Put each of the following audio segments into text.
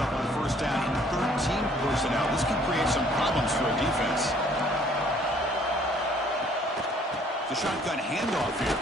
up on first down in 13 personnel. This can create some problems for a defense. The shotgun handoff here.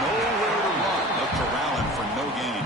Nowhere to run. They'll corral him for no gain.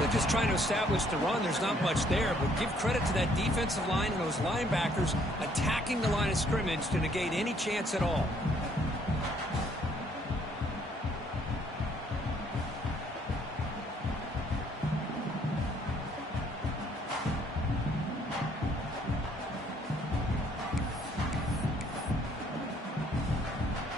They're just trying to establish the run. There's not much there, but give credit to that defensive line and those linebackers attacking the line of scrimmage to negate any chance at all.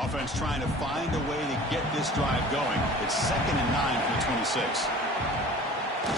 Offense trying to find a way to get this drive going. It's 2nd and 9 from the 26.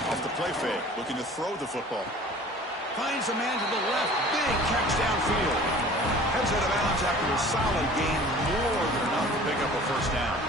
Off the play fake, looking to throw the football. Finds a man to the left. Big catch downfield. Heads out of bounds after a solid gain. More than enough to pick up a first down.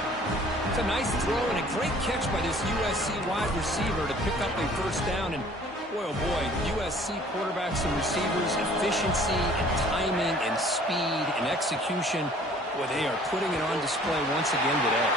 It's a nice throw and a great catch by this USC wide receiver to pick up a first down. And boy, oh boy, USC quarterbacks and receivers, efficiency and timing and speed and execution. Boy, they are putting it on display once again today.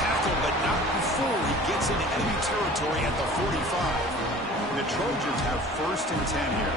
Tackle, but not before he gets into enemy territory at the 45. The Trojans have 1st and 10 here.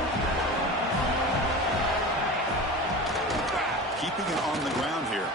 Keeping it on the ground here.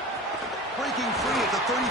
Breaking free at the 35.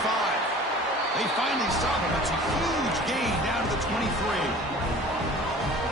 They finally stop him. It's a huge gain down to the 23.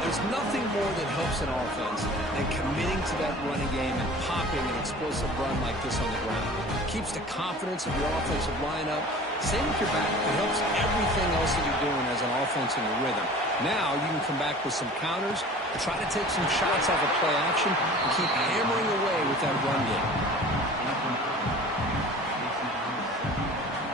There's nothing more that helps an offense than committing to that running game and popping an explosive run like this on the ground. It keeps the confidence of your offensive lineup. Same with your back. It helps everything else that you're doing as an offense in your rhythm. Now you can come back with some counters, try to take some shots off of play action, and keep hammering away with that run game.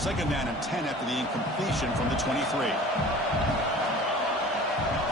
2nd down and 10 after the incompletion from the 23.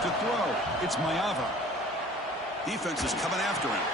To throw, it's Mayava. Defense is coming after him.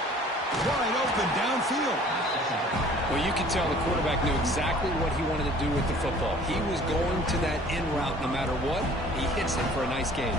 Wide open downfield. Well, you can tell the quarterback knew exactly what he wanted to do with the football. He was going to that in route no matter what. He hits it for a nice gain.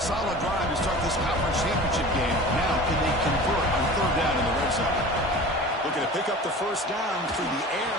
Solid drive to start this conference championship game. Now can they convert on 3rd down in the red zone? Looking to pick up the first down through the air.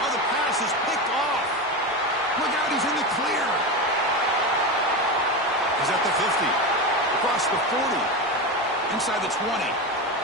Oh, the pass is picked off. Look out, he's in the clear. He's at the 50. Across the 40. Inside the 20.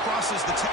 Crosses the 10.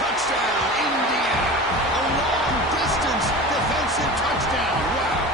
Touchdown, Indiana. A long-distance defensive touchdown. Wow.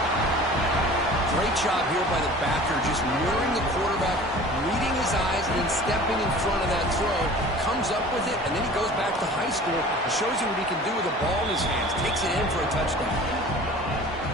Great job here by the backer, just mirroring the quarterback, reading his eyes, and then stepping in front of that throw. Comes up with it, and then he goes back to high school and shows you what he can do with the ball in his hands. Takes it in for a touchdown.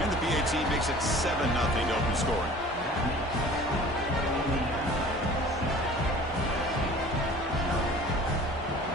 And the BAT makes it 7-0 to open scoring.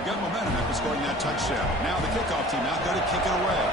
Got momentum after scoring that touchdown. Now the kickoff team out there to kick it away.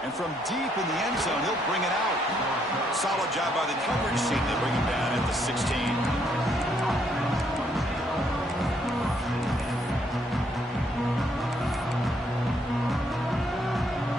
And from deep in the end zone, he'll bring it out. Solid job by the coverage team to bring him down at the 16.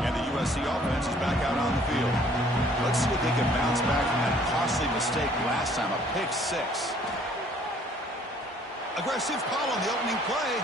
And the USC offense is back out on the field. Let's see if they can bounce back from that costly mistake last time, a pick 6. Aggressive call on the opening play.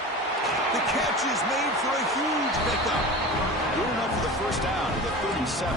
The catch is made for a huge pickup. Good enough for the first down to the 37.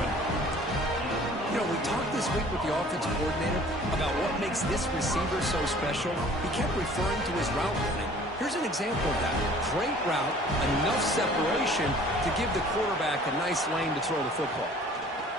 You know, we talked this week with the offensive coordinator about what makes this receiver so special. He kept referring to his route running. Here's an example of that. Great route, enough separation to give the quarterback a nice lane to throw the football.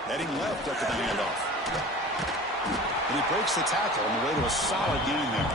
Heading left after the handoff. And he breaks the tackle on the way to a solid gain there.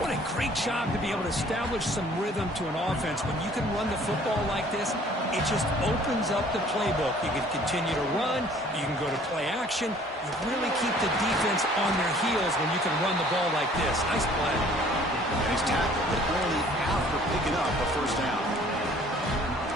What a great job to be able to establish some rhythm to an offense. When you can run the football like this, it just opens up the playbook. You can continue to run. You can go to play action. You really keep the defense on their heels when you can run the ball like this. Nice play. And he's tackled, but only after picking up a first down.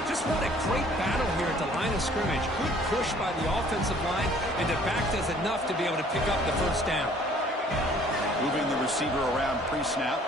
Just what a great battle here at the line of scrimmage. Good push by the offensive line, and the back does enough to be able to pick up the first down. Moving the receiver around pre-snap.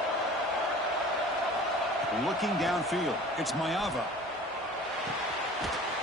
Looking downfield. It's Mayava.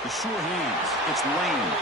The sure hands. It's Lane.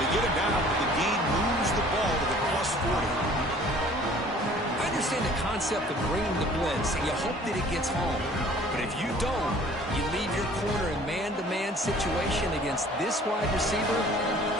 They get it down, but the gain moves the ball to the +40. I understand concept of bringing the blitz, and you hope that it gets home. But if you don't, you leave your corner in man-to-man situation against this wide receiver.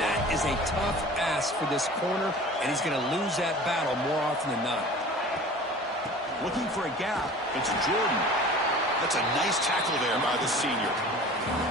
That is a tough ask for this corner, and he's going to lose that battle more often than not. Looking for a gap. It's Jordan. That's a nice tackle there by the senior.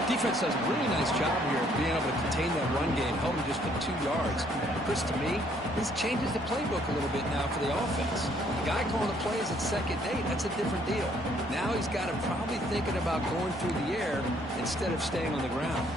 Defense does a really nice job here of being able to contain that run game, help him just get 2 yards. Chris, to me, this changes the playbook a little bit now for the offense. The guy calling the plays at 2nd and 8, that's a different deal. Now he's got him probably thinking about going through the air instead of staying on the ground.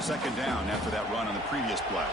2nd down after that run on the previous play.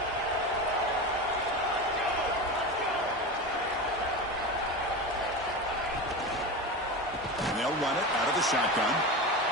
And they'll run it out of the shotgun.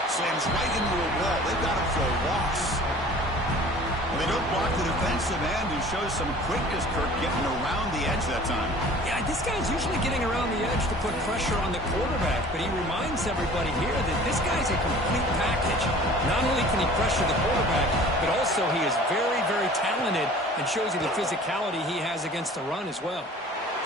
Slams right into a wall. They've got him for a loss. Well, they don't block the defensive end, who shows some quickness, Kirk, getting around the edge that time. Yeah, this guy's usually getting around the edge to put pressure on the quarterback, but he reminds everybody here that this guy's a complete package. Not only can he pressure the quarterback, but also he is very, very talented and shows you the physicality he has against the run as well.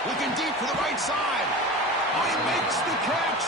Looking deep to the right side. Oh, he makes the catch.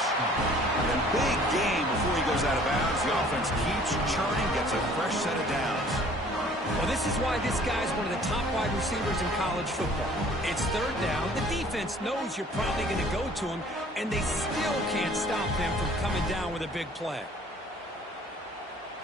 And a big game before he goes out of bounds. The offense keeps churning, gets a fresh set of downs. Well, this is why this guy's one of the top wide receivers in college football. It's 3rd down. The defense knows you're probably going to go to him, and they still can't stop him from coming down with a big play.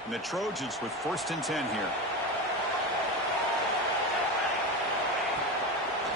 And the Trojans with 1st and 10 here.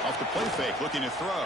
Off the play fake, looking to throw.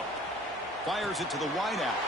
Fires it to the wideout.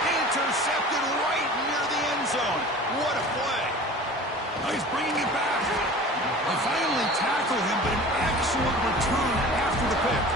Intercepted right near the end zone. What a play. Oh, he's bringing it back. They finally tackle him, but an excellent return after the pick.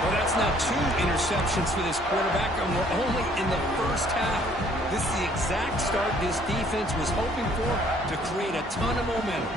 Well, that's now 2 interceptions for this quarterback, and we're only in the 1st half. This is the exact start this defense was hoping for to create a ton of momentum.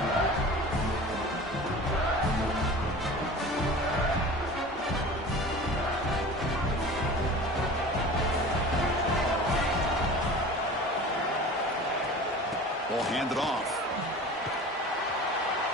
Ball handed off.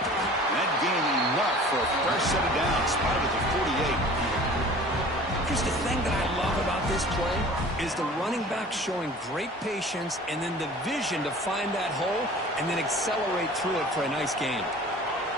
That gained enough for a fresh set of downs. Spotted at the 48. Here's the thing that I love about this play is the running back showing great patience and then the vision to find that hole and then accelerate through it for a nice gain.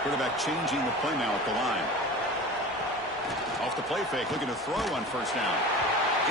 Quarterback changing the play now at the line. Off the play fake, looking to throw on 1st down.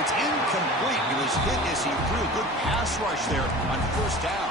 It's incomplete. He was hit as he threw a good pass rush there on 1st down.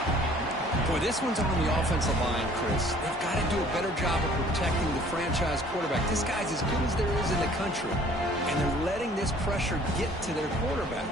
Boy, this one's on the offensive line, Chris. They've got to do a better job of protecting the franchise quarterback. This guy's as good as there is in the country, and they're letting this pressure get to their quarterback.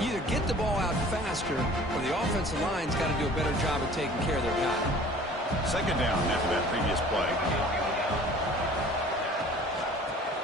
You either get the ball out faster, or the offensive line's got to do a better job of taking care of their guy. 2nd down after that previous play.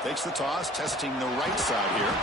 Takes the toss, testing the right side here.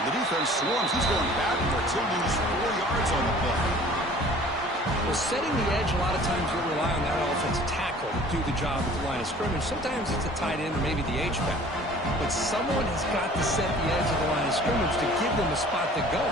And the defense swarms. He's going backwards. He'll lose 4 yards on the play. Well, setting the edge, a lot of times you'll rely on that offensive tackle to do the job at the line of scrimmage. Sometimes it's a tight end or maybe the H-back. But someone has got to set the edge of the line of scrimmage to give them a spot to go.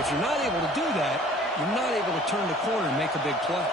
If you're not able to do that, you're not able to turn the corner and make a big play.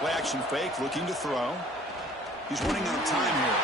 Play action fake, looking to throw. He's running out of time here.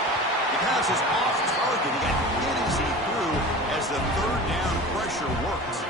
The pass is off target. He got hit as he threw as the 3rd down pressure worked.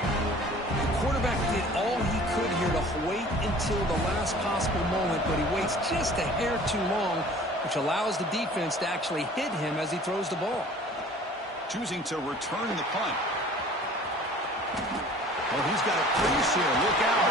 The quarterback did all he could here to wait until the last possible moment, but he waits just a hair too long, which allows the defense to actually hit him as he throws the ball. Choosing to return the punt. Oh, he's got a crease here. Look out.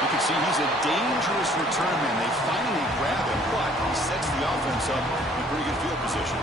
You can see he's a dangerous return man. They finally grab him, but he sets the offense up in pretty good field position.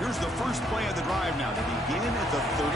Here's the first play of the drive now. They begin at the 39.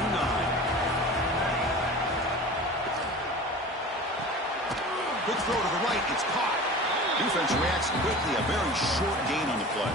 Quick throw to the right. It's caught. Defense reacts quickly. A very short gain on the play.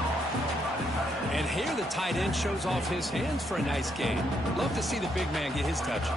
And here the tight end shows off his hands for a nice gain. Love to see the big man get his touches.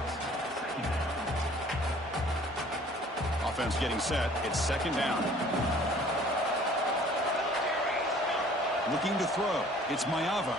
Offense getting set. It's 2nd down. Looking to throw. It's Mayava.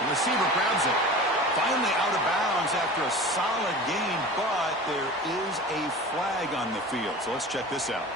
The receiver grabs it. Finally out of bounds after a solid gain, but there is a flag on the field. So let's check this out.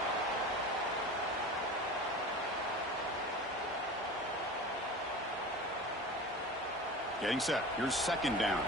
Getting set. Here's second down.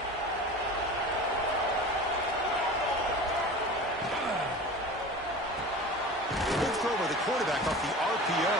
Good throw by the quarterback off the RPO.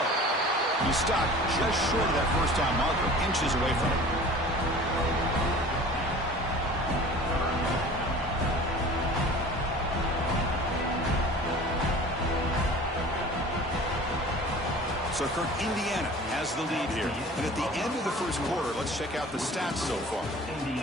He stopped just short of that first down marker, inches away from it. So, Kirk, Indiana has the lead here. And at the end of the first quarter, let's check out the stats so far.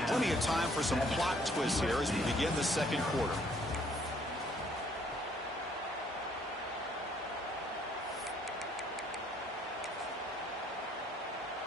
Plenty of time for some plot twists here as we begin the second quarter.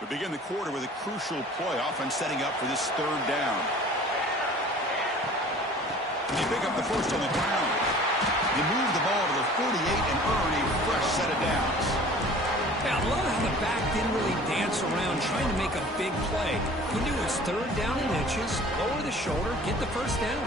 We begin the quarter with a crucial play, offense setting up for this third down. They pick up the first on the ground. They move the ball to the 48 and earn a fresh set of downs. Yeah, I love how the back didn't really dance around trying to make a big play. He knew it's third down in inches, lower the shoulder, get the first down.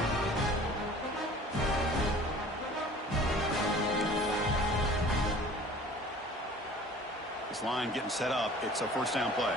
This line getting set up. It's a first down play.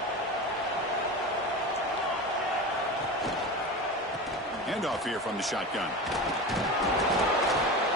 Handoff here from the shotgun.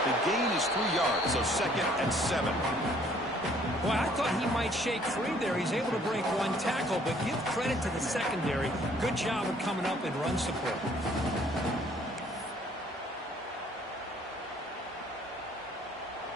The gain is 3 yards, so second and 7. Boy, I thought he might shake free there. He's able to break one tackle, but give credit to the secondary. Good job of coming up in run support.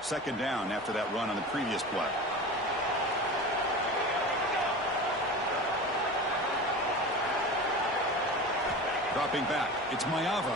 Second down after that run on the previous play. Dropping back, it's Mayava,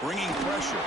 bringing pressure.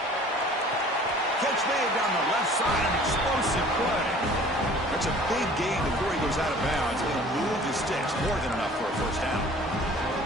Catch made down the left side, an explosive play. That's a big gain before he goes out of bounds. It'll move the sticks, more than enough for a first down.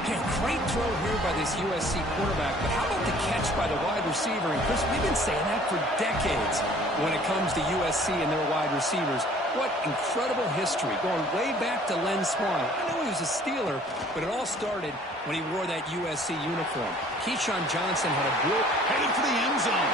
Hey, great throw here by this USC quarterback, but how about the catch by the wide receiver? And Chris, we've been saying that for decades when it comes to USC and their wide receivers. What incredible history, going way back to Len Swan. I know he was a Steeler, but it all started when he wore that USC uniform. Keyshawn Johnson had a bloop. Headed for the end zone.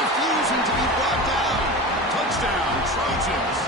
Refusing to be brought down. Touchdown, Trojans.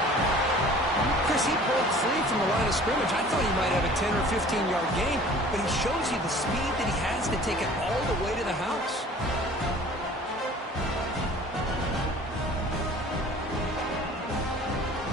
Chris, he broke free from the line of scrimmage. I thought he might have a 10 or 15-yard gain, but he shows you the speed that he has to take it all the way to the house.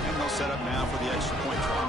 And they'll set up now for the extra point try.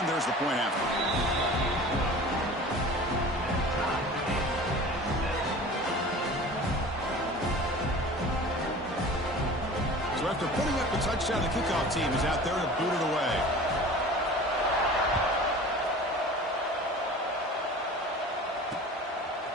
And there's the point after. So after putting up a touchdown, the kickoff team is out there to boot it away.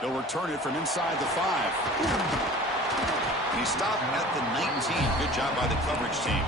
They'll return it from inside the 5. And he stopped at the 19. Good job by the coverage team.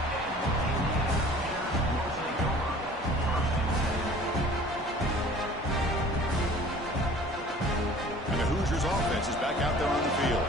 And the Hoosiers offense is back out there on the field.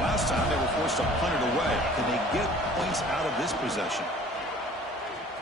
Last time they were forced to punt it away. Can they get points out of this possession?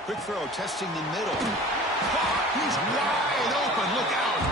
Quick throw, testing the middle. He's wide open. Look out.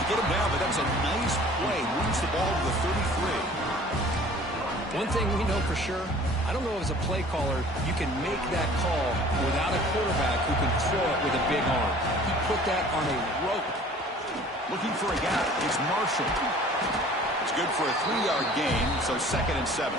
They get him down, but that's a nice play. Moves the ball to the 33. One thing we know for sure, I don't know as a play caller, you can make that call without a quarterback who can throw it with a big arm. He put that on a rope. Looking for a gap. It's Marshall. It's good for a 3-yard gain, so second and 7.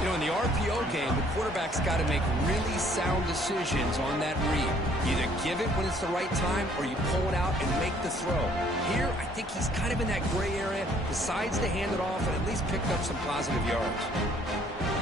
You know, in the RPO game, the quarterback's got to make really sound decisions on that read. Either give it when it's the right time or you pull it out and make the throw. Here, I think he's kind of in that gray area, decides to hand it off and at least picked up some positive yards.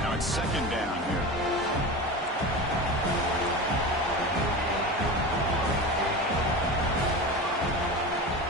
Now it's second down here.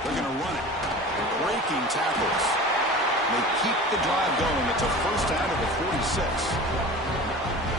They're going to run it. Breaking tackles. They keep the drive going. It's a first down of the 46.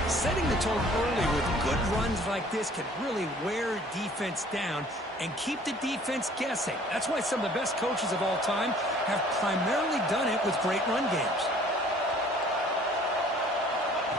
Setting the tone early with good runs like this can really wear defense down and keep the defense guessing. That's why some of the best coaches of all time have primarily done it with great run games.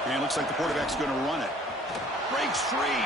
And it looks like the quarterback's going to run it. Breaks free.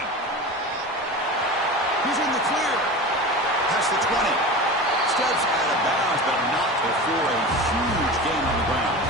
He's in the clear. Past the 20. Steps out of bounds, but not before a huge gain on the ground.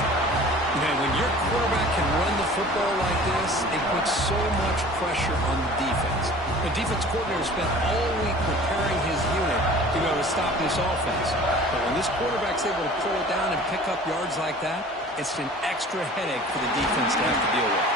Man, when your quarterback can run the football like this, it puts so much pressure on the defense. The defense coordinator spent all week preparing his unit to be able to stop this offense. But when this quarterback's able to pull it down and pick up yards like that, it's an extra headache for the defense to have to deal with.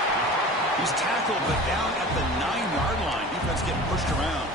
He's tackled, but down at the 9-yard line. Defense getting pushed around.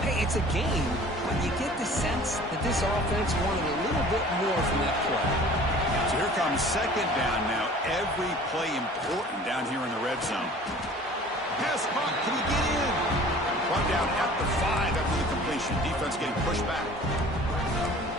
Hey, it's a game, but you get the sense that this offense wanted a little bit more from that play. So here comes second down now. Every play important down here in the red zone. Pass caught. Can he get in? Run down at the 5 after the completion. Defense getting pushed back.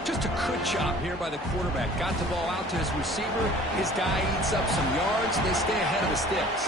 Just a good job here by the quarterback. Got the ball out to his receiver. His guy eats up some yards. They stay ahead of the sticks.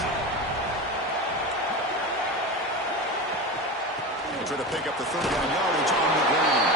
They try to pick up the third down yardage on the ground.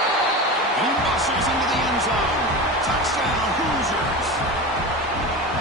And he muscles into the end zone. Touchdown, Hoosiers.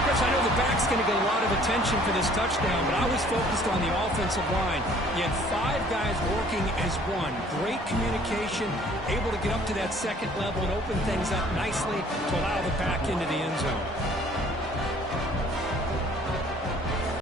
Chris, I know the back's going to get a lot of attention for this touchdown, but I was focused on the offensive line. You had 5 guys working as one. Great communication, able to get up to that second level and open things up nicely to allow the back into the end zone.